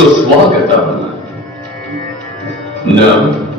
सुस्वागतम। नमस्ते।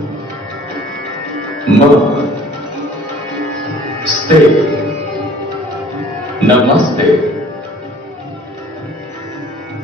नमस्ते।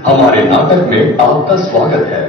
हमारे नाटक में आपका स्वागत है।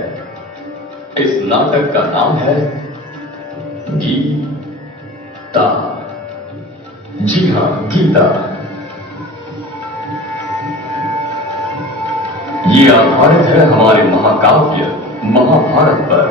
इस नाटक का नाम है गीता। जी हां, गीता। ये आधारित है हमारे महाकाव्य महाभारत पर।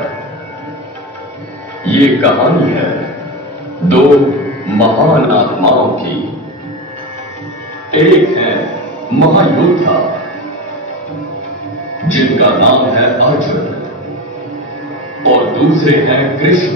ये कहानी है दो महान आत्माओं की। एक है महायोद्धा जिनका नाम है अर्जुन, और दूसरे हैं कृष्ण,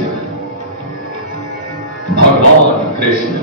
भगवान कृष्ण।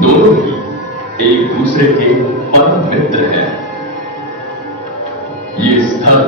दोनों ही एक दूसरे के परम मित्र हैं। ये स्थल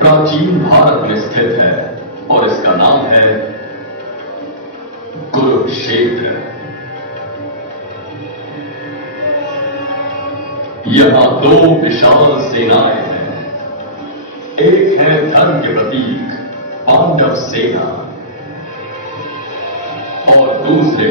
प्राचीन भारत में स्थित है और इसका नाम है कुरुक्षेत्र। यहां दो विशाल सेनाएं हैं। एक है धर्म के प्रतीक पांडव सेना, और दूसरे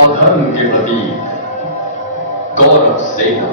अधर्म के प्रतीक कौरव सेना।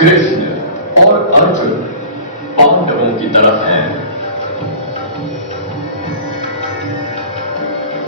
कृष्ण और अर्जुन पांडवों की तरफ हैं।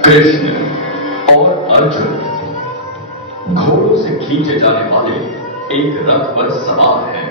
कृष्ण और अर्जुन घोड़ों से खींचे जाने वाले एक रथ पर सवार हैं।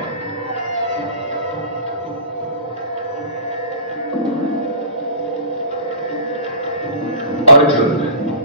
अर्जुन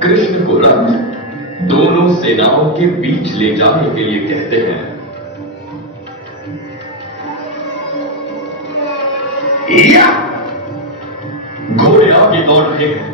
कृष्ण को रथ दोनों सेनाओं के बीच ले जाने के लिए कहते हैं। या! घोड़े आगे दौड़ रहे हैं,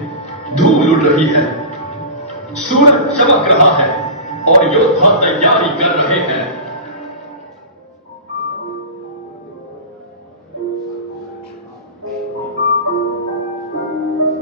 धूल उड़ रही है, सूरज चमक रहा है और योद्धा तैयारी कर रहे हैं।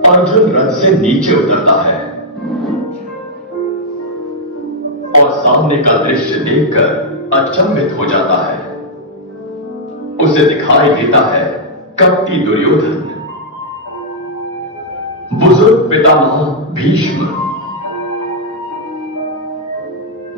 अर्जुन रथ से नीचे उतरता है और सामने का दृश्य देखकर अचंभित हो जाता है। उसे दिखाई देता है कपटी दुर्योधन, बुजुर्ग पितामह भीष्म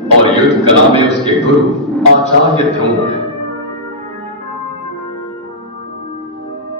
और युद्ध कला में उसके गुरु आचार्य द्रोण।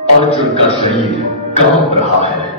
अर्जुन का शरीर कांप रहा है,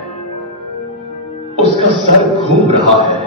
उसका सर घूम रहा है,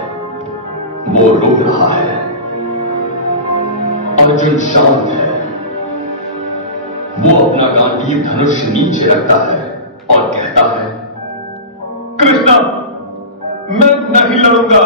वो रो रहा है। अर्जुन शांत है। वो अपना गांडीव धनुष नीचे रखता है और कहता है, कृष्णा, मैं नहीं लड़ूंगा।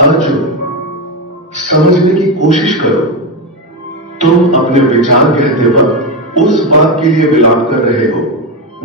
अर्जुन, समझने की कोशिश करो। तुम अपने विचार कहते वक्त उस बात के लिए विलाप कर रहे हो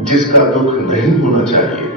जिसका दुख नहीं होना चाहिए।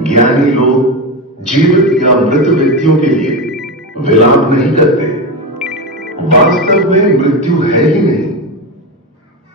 ज्ञानी लोग जीवित या मृत व्यक्तियों के लिए विलाप नहीं करते। वास्तव में मृत्यु है ही नहीं,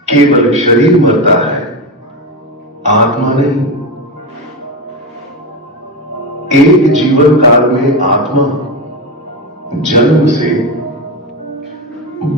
केवल शरीर मरता है, आत्मा नहीं। एक जीवन काल में आत्मा जन्म से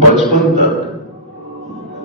बचपन तक,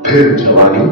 फिर जवानी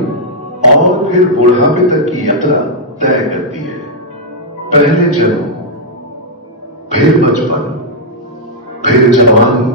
और फिर बुढ़ापे तक की यात्रा तय करती है। पहले जन्म, फिर बचपन, फिर जवानी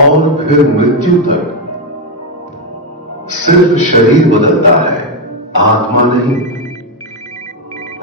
और फिर मृत्यु तक। सिर्फ शरीर बदलता है, आत्मा नहीं।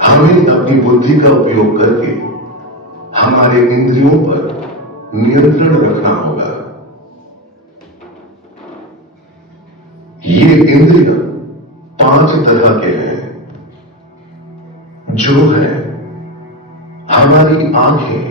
हमें अपनी बुद्धि का उपयोग करके हमारे इंद्रियों पर नियंत्रण रखना होगा। ये इंद्रियां 5 तरह के हैं, जो है हमारी आंखें,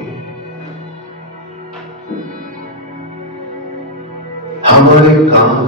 हमारे कान,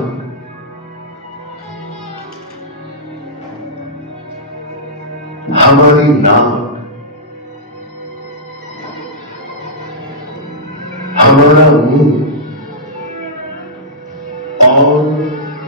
हमारी नाक, हमारा मुंह और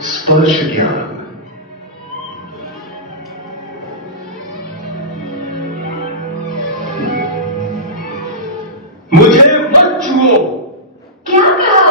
स्पर्श ज्ञान। मुझे मत छुओ। क्या कहा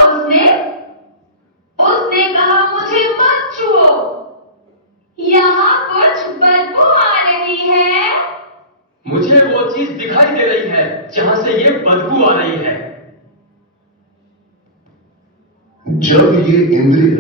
जब ये इंद्रिय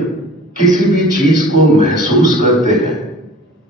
किसी भी चीज को महसूस करते हैं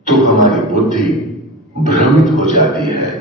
तो हमारी बुद्धि भ्रमित हो जाती है,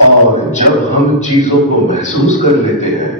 और जब हम चीजों को महसूस कर लेते हैं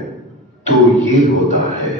तो ये होता है।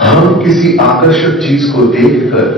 हम किसी आकर्षक चीज को देखकर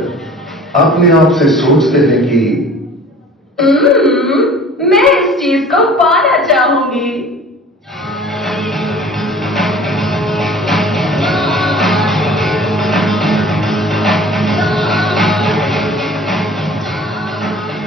अपने आप से सोचते हैं कि मैं इस चीज को पाना चाहूंगी।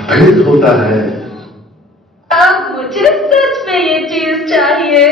फिर होता है अब मुझे सच में ये चीज चाहिए।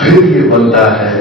फिर ये बनता है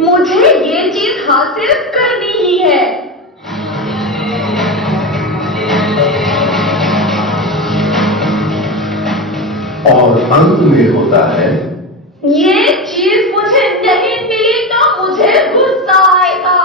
मुझे ये चीज हासिल करनी ही है। और अंत में होता है ये चीज मुझे नहीं मिली तो मुझे गुस्सा आएगा।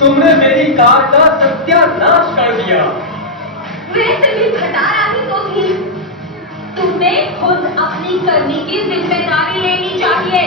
तुमने मेरी कार का सत्यानाश कर दिया। वैसे भी खटारा ही तो थी। तुम्हें खुद अपनी करने की जिम्मेदारी लेनी चाहिए।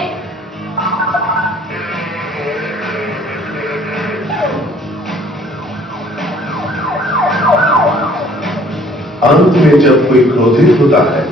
अंत में जब कोई क्रोधित होता है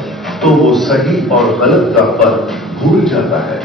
तो वो सही और गलत का फर्क भूल जाता है।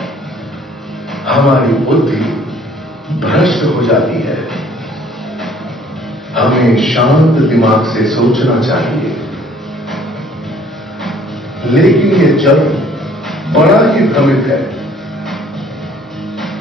हमारी बुद्धि भ्रष्ट हो जाती है। हमें शांत दिमाग से सोचना चाहिए। लेकिन ये जब बड़ा ही भ्रमित है,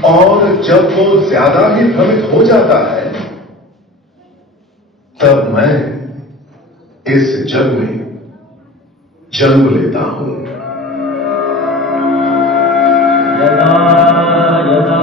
और जब वो ज्यादा ही भ्रमित हो जाता है, तब मैं इस जग में जन्म लेता हूं। यदा यदा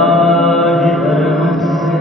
हि धर्मस्य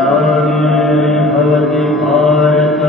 ग्लानिर्भवति भारत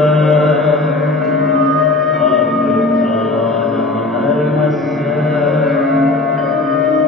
अभ्युत्थानमधर्मस्य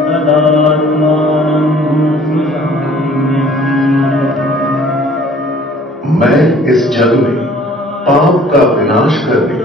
तदात्मानं सृजाम्यहम्। मैं इस जग में पाप का विनाश करने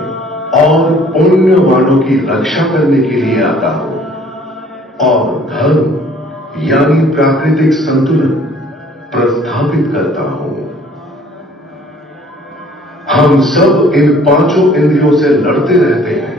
और पुण्यवानों की रक्षा करने के लिए आता हूं, और धर्म यानी प्राकृतिक संतुलन प्रस्थापित करता हूं। हम सब इन पांचों इंद्रियों से लड़ते रहते हैं,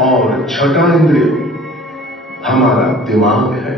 और छठा इंद्रिय हमारा दिमाग है।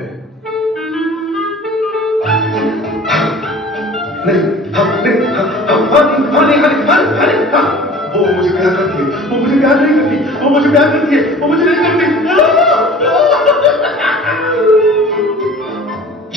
वो मुझे प्यार करती है, वो मुझे प्यार नहीं करती, वो मुझे प्यार करती है, वो मुझे नहीं करती।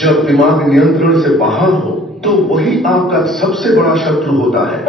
जब दिमाग नियंत्रण से बाहर हो तो वही आपका सबसे बड़ा शत्रु होता है।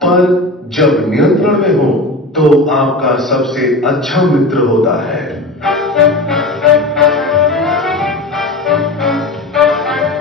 पर जब नियंत्रण में हो तो आपका सबसे अच्छा मित्र होता है।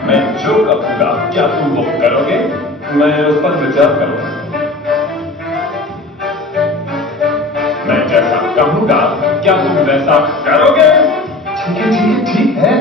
मैं जो कहूंगा क्या तुम वो करोगे? मैं उस पर विचार करूंगा। मैं जैसा कहूंगा क्या तुम वैसा करोगे? ठीक है।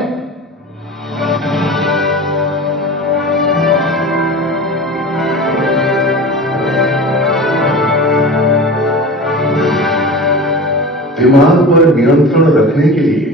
दिमाग पर नियंत्रण रखने के लिए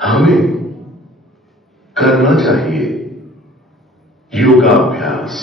हमें करना चाहिए योगाभ्यास।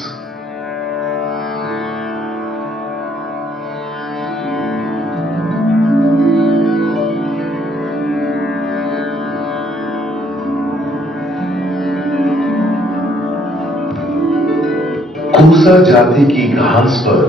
कूसा जाति की घास पर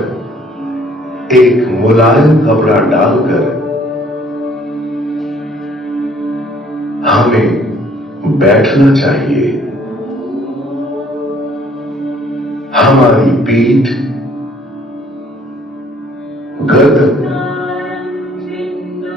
एक मुलायम कपड़ा डालकर हमें बैठना चाहिए। हमारी पीठ, गर्दन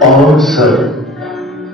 और सर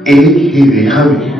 एक ही रेखा में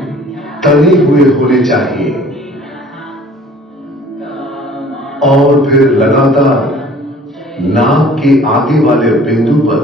तने हुए होने चाहिए और फिर लगातार नाक के आगे वाले बिंदु पर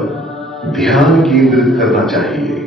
ध्यान केंद्रित करना चाहिए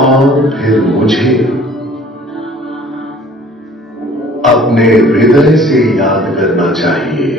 और फिर मुझे अपने हृदय से याद करना चाहिए।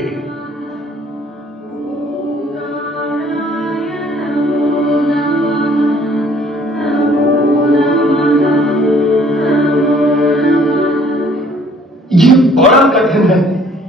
ये बड़ा कठिन है।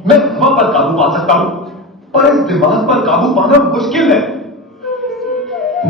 मैं हवा पर काबू पा सकता हूं, पर इस दिमाग पर काबू पाना मुश्किल है।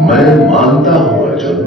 मैं मानता हूं अर्जुन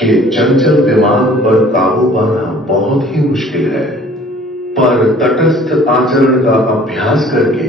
कि चंचल दिमाग पर काबू पाना बहुत ही मुश्किल है, पर तटस्थ आचरण का अभ्यास करके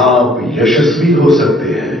आप यशस्वी हो सकते हैं।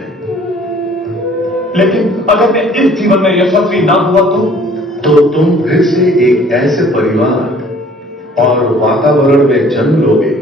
लेकिन अगर मैं इस जीवन में यशस्वी ना हुआ तो तुम फिर से एक ऐसे परिवार और वातावरण में जन्म लोगे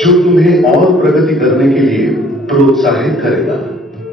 जो तुम्हें और प्रगति करने के लिए प्रोत्साहित करेगा।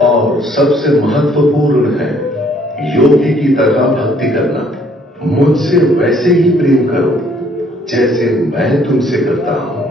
और सबसे महत्वपूर्ण है योगी की तरह भक्ति करना। मुझसे वैसे ही प्रेम करो जैसे मैं तुमसे करता हूं।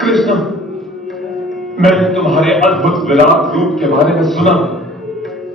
कृष्ण, मैंने तुम्हारे अद्भुत विराट रूप के बारे में सुना।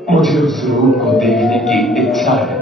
मुझे उस रूप को देखने की इच्छा है।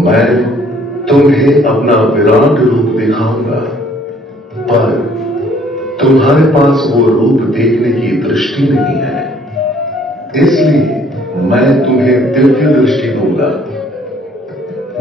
मैं तुम्हें अपना विराट रूप दिखाऊंगा, पर तुम्हारे पास वो रूप देखने की दृष्टि नहीं है, इसलिए मैं तुम्हें दिव्य दृष्टि दूंगा।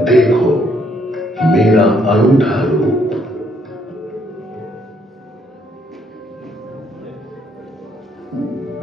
देखो मेरा अनूठा रूप।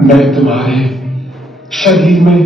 मैं तुम्हारे शरीर में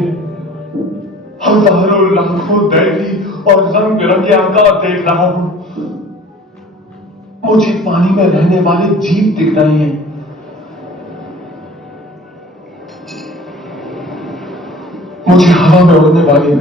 हजारों लाखों दैवी और रंग बिरंगे आकार देख रहा हूं। मुझे पानी में रहने वाले जीव दिख रहे हैं। मुझे हवा में उड़ने वाले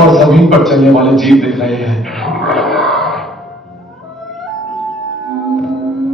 और जमीन पर चलने वाले जीव दिख रहे हैं।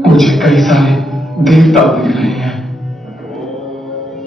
मुझे कई सारे देवता दिख रहे हैं।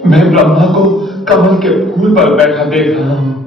मैं ब्रह्मा को कमल के फूल पर बैठा देख रहा हूं।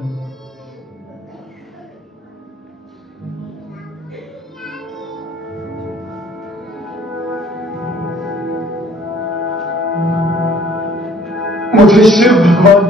मुझे शिव भगवान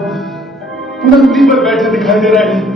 नंदी पर बैठे दिखाई दे रहे हैं।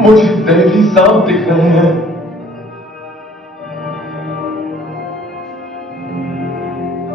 मुझे दैवी सांप दिख रहे हैं।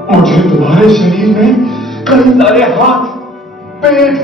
मुझे तुम्हारे शरीर में कई सारे हाथ, पेट,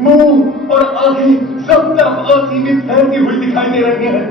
मुंह और आंखें सब तरफ असीमित फैलती हुई दिखाई दे रही हैं।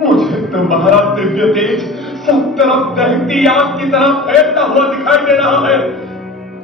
मुझे तुम्हारा दिव्य तेज सब तरफ दहकती आग की तरह फैलता हुआ दिखाई दे रहा है।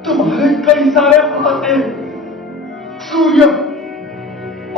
तुम्हारे कई सारे हाथ हैं। सूर्य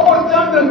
और चंद्र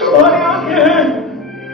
तुम्हारी आंखें हैं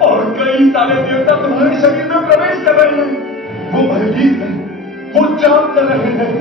और कई सारे देवता तुम्हारे शरीर में प्रवेश कर रहे हैं। वो भयभीत हैं, वो जाप कर रहे हैं।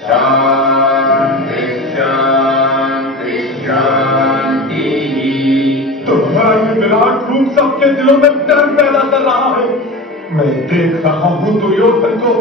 शांति शांति शांति। तुम्हारा ये विराट रूप सबके दिलों में डर पैदा कर रहा है। मैं देख रहा हूं दुर्योधन को।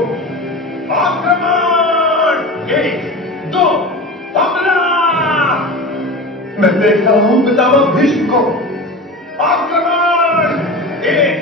आक्रमण! 1, 2, हमला! मैं देख रहा हूं पितामह भीष्म को। आक्रमण! 1,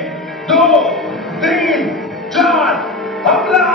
2, 3, 4, हमला!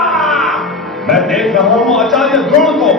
मैं देख रहा हूं आचार्य द्रोण को।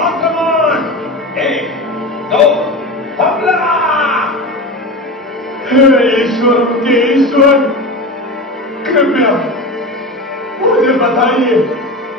आक्रमण! 1, 2, हमला! हे ईश्वर के ईश्वर, कृपया मुझे बताइए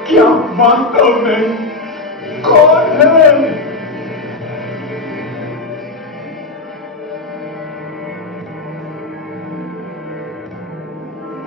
कि आप वास्तव में कौन हैं?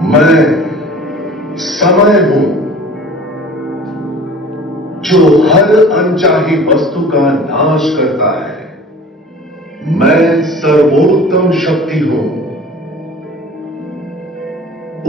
मैं समय हूं, जो हर अनचाही वस्तु का नाश करता है। मैं सर्वोत्तम शक्ति हूं।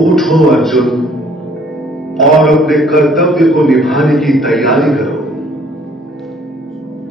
उठो अर्जुन और अपने कर्तव्य को निभाने की तैयारी करो।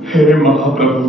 हे महाप्रभु,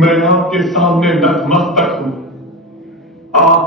मैं आपके सामने नतमस्तक हूं। आप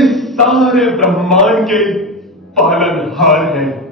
इस सारे ब्रह्मांड के पालनहार हैं।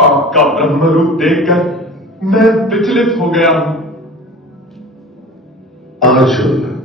आपका ब्रह्म रूप देखकर मैं विचलित हो गया हूं। अर्जुन,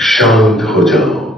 शांत हो जाओ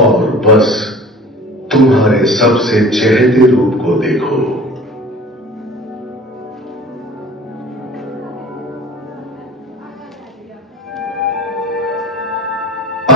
और बस तुम्हारे सबसे चहेते रूप को देखो।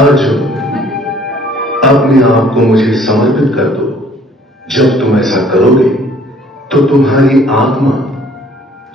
अर्जुन, अपने आप को मुझे समर्पित कर दो। जब तुम ऐसा करोगे तो तुम्हारी आत्मा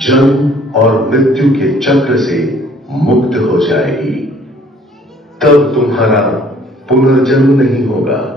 जन्म और मृत्यु के चक्र से मुक्त हो जाएगी। तब तुम्हारा पुनर्जन्म नहीं होगा।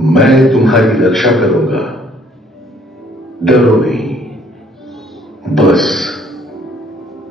मैं तुम्हारी रक्षा करूंगा। डरो नहीं, बस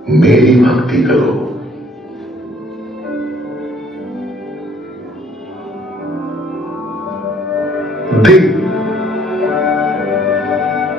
मेरी भक्ति करो। The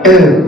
end.